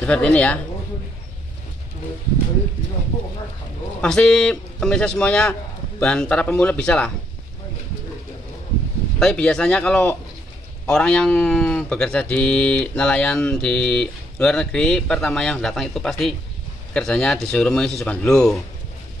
seperti ini ya. Pasti pemirsa semuanya para pemula bisa lah. Tapi biasanya kalau orang yang bekerja di nelayan di luar negeri, pertama yang datang itu pasti kerjanya disuruh mengisi coban dulu,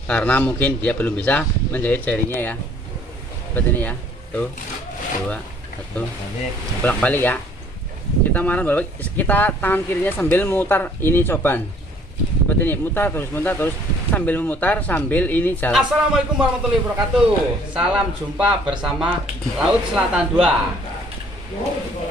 karena mungkin dia belum bisa menjahit jaringnya ya. Seperti ini ya, tuh 2 1 bolak balik ya. Kita marah balik, kita tangan kirinya sambil mutar ini coban seperti ini, mutar terus sambil memutar sambil ini jalan. Assalamualaikum warahmatullahi wabarakatuh. Salam jumpa bersama Laut Selatan 2.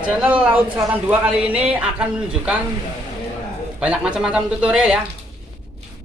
Channel Laut Selatan 2 kali ini akan menunjukkan banyak macam-macam tutorial ya.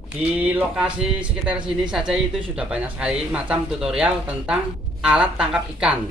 Di lokasi sekitar sini saja itu sudah banyak sekali macam tutorial tentang alat tangkap ikan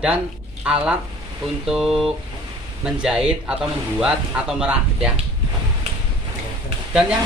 dan alat untuk menjahit atau membuat atau merakit ya. Dan yang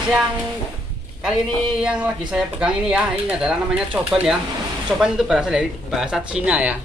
kali ini yang lagi saya pegang ini ya, ini adalah namanya coban ya. Coban itu berasal dari bahasa Cina ya.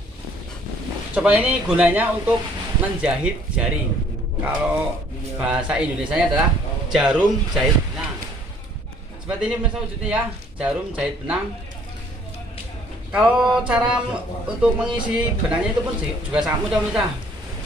Coban ini gunanya untuk menjahit jaring. Kalau bahasa Indonesianya adalah jarum jahit benang. Seperti ini pemirsa wujudnya ya, jarum jahit benang. Kalau cara untuk mengisi benangnya itu pun juga sangat mudah pemirsa.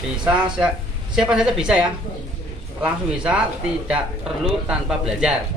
Bisa siapa saja bisa ya. Langsung bisa, tidak perlu tanpa belajar.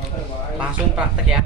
Langsung praktek ya.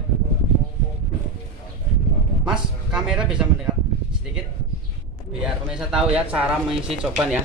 Mas, kamera bisa mendekat sedikit biar pemirsa tahu ya cara mengisi coban ya.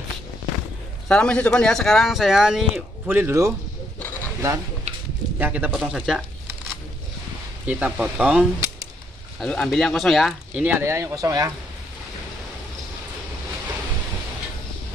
Cara mengisi coban ya, sekarang saya ini fullin dulu. Bentar. Ya, kita potong saja. Kita potong. Lalu ambil yang kosong ya. Ini ada yang kosong ya.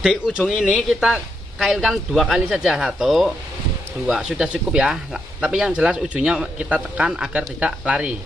Di ujung ini kita kailkan 2 kali saja, 1 2 sudah cukup ya. Tapi yang jelas ujungnya kita tekan agar tidak lari.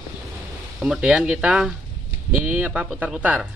Kemudian kita ini putar-putar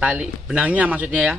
tali benangnya maksudnya ya,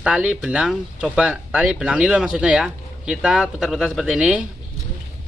tali benang coba, tali benang nilon maksudnya ya. Kita putar-putar seperti ini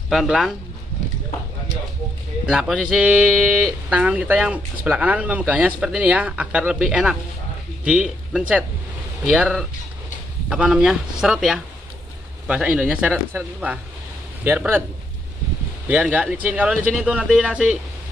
pelan-pelan. Nah, posisi tangan kita yang sebelah kanan memegangnya seperti ini ya, agar lebih enak dipencet, biar seret ya. Bahasa Indonesia seret itu apa? Biar peret, biar nggak licin. Kalau licin itu nanti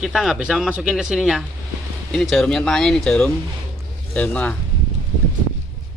kita nggak bisa masukin ke sininya. Ini jarumnya tengahnya, ini jarum tengah.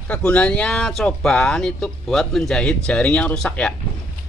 Kegunaannya coban itu buat menjahit jaring yang rusak ya.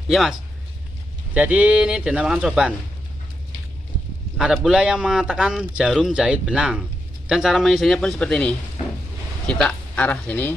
Iya mas. Jadi ini dinamakan coban. Ada pula yang mengatakan jarum jahit benang. Dan cara mengisinya pun seperti ini. Kita arah sini,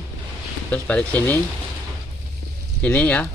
terus balik sini. Ini ya.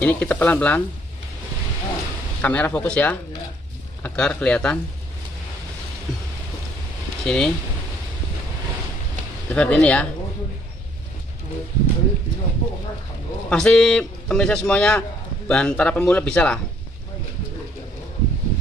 Ini kita pelan-pelan. Kamera fokus ya, agar kelihatan. Sini. Seperti ini ya. Pasti pemirsa semuanya para pemula bisa lah.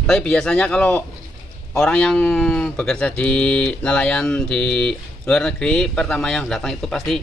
Tapi biasanya kalau orang yang bekerja di nelayan di luar negeri, pertama yang datang itu pasti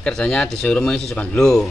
kerjanya disuruh mengisi coban dulu,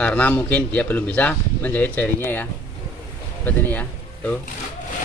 karena mungkin dia belum bisa menjahit jaringnya ya. Seperti ini ya, tuh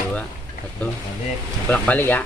2 1 bolak balik ya.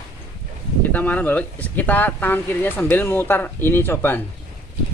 Kita marah balik, kita tangan kirinya sambil mutar ini coban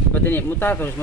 seperti ini, mutar terus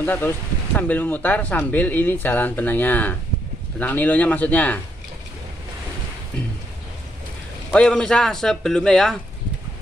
sambil memutar sambil ini jalan benangnya, benang nilonnya maksudnya. Oh ya pemirsa, sebelumnya ya,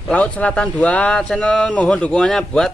Laut Selatan 2 channel mohon dukungannya buat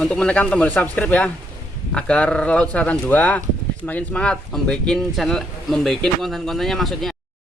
untuk menekan tombol subscribe ya, agar Laut Selatan 2 semakin semangat membuat konten-kontennya,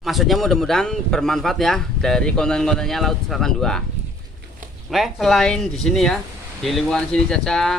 maksudnya mudah-mudahan bermanfaat ya dari konten-kontennya Laut Selatan 2. Oke, selain di sini ya, di lingkungan sini saja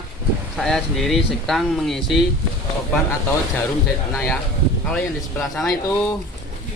saya sendiri sedang mengisi coban atau jarum jahit benang ya. Kalau yang di sebelah sana itu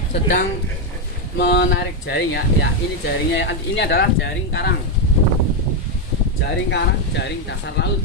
sedang menarik jaring ya. Ya, ini jaringnya. Ini adalah jaring karang. Jaring dasar laut.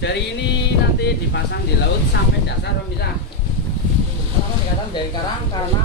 Jaring ini nanti dipasang di laut sampai dasar pemirsa. Kenapa dikatakan jaring karang? Karena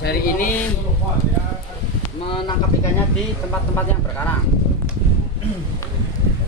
jaring ini menangkap ikannya di tempat-tempat yang berkarang.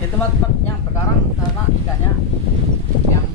Di tempat-tempat yang berkarang karena ikannya yang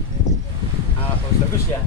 bagus ya.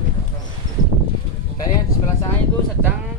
Dan yang di sebelah sana itu sedang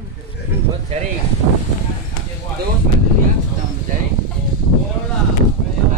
membuat jaring. Itu selanjutnya sedang menjaring.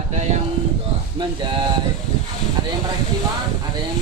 Ada yang menjahit, ada yang merakit, ada yang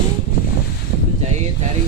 menjahit jaring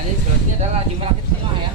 Dan ini sebelah sini adalah lagi merakit timah ya.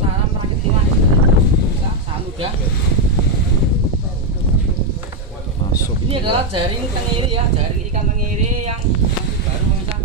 Cara merakit timah ini sangat mudah. Masuk. Ini adalah jaring tenggiri ya, jaring ikan tenggiri yang baru pemirsa.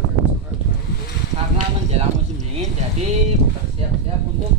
Karena menjelang musim dingin, jadi bersiap-siap untuk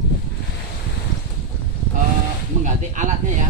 mengganti alatnya ya.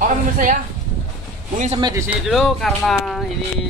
Oke pemirsa ya, mungkin sampai di sini dulu karena ini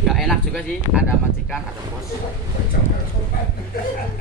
nggak enak juga sih, ada majikan, ada bos.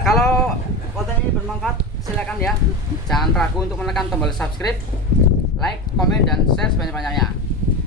Kalau konten ini bermanfaat, silakan ya, jangan ragu untuk menekan tombol subscribe, like, komen, dan share sebanyak-banyaknya.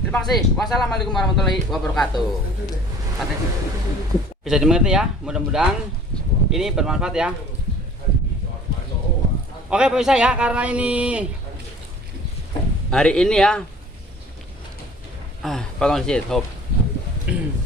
Terima kasih. Wassalamualaikum warahmatullahi wabarakatuh. Bisa dimengerti ya, mudah-mudahan ini bermanfaat ya. Oke pemirsa ya, karena ini hari ini ya, potong sedikit, hop.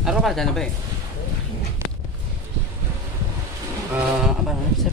Apa pada jangan sampai? Apa namanya?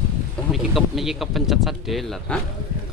Miki kepencet sadelat. Hah?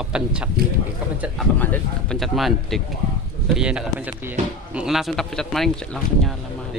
Kepencet. Kepencet apa mandek? Kepencet mandek. Iya, kepencet iya. Langsung tak pencet maning langsung nyala mah.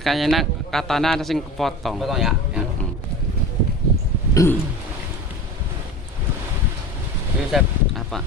Kayaknya katana ada sing kepotong. Potong ya. Ya. Bisa Apa?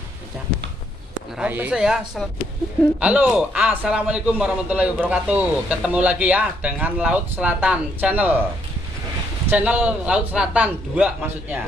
Ngerai. Ya. Halo, assalamualaikum warahmatullahi wabarakatuh. Ketemu lagi ya dengan Laut Selatan Channel. Channel Laut Selatan 2 maksudnya.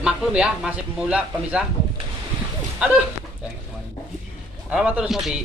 Maklum ya, masih pemula pemirsa. Aduh. Apa terus mau di?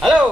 Halo.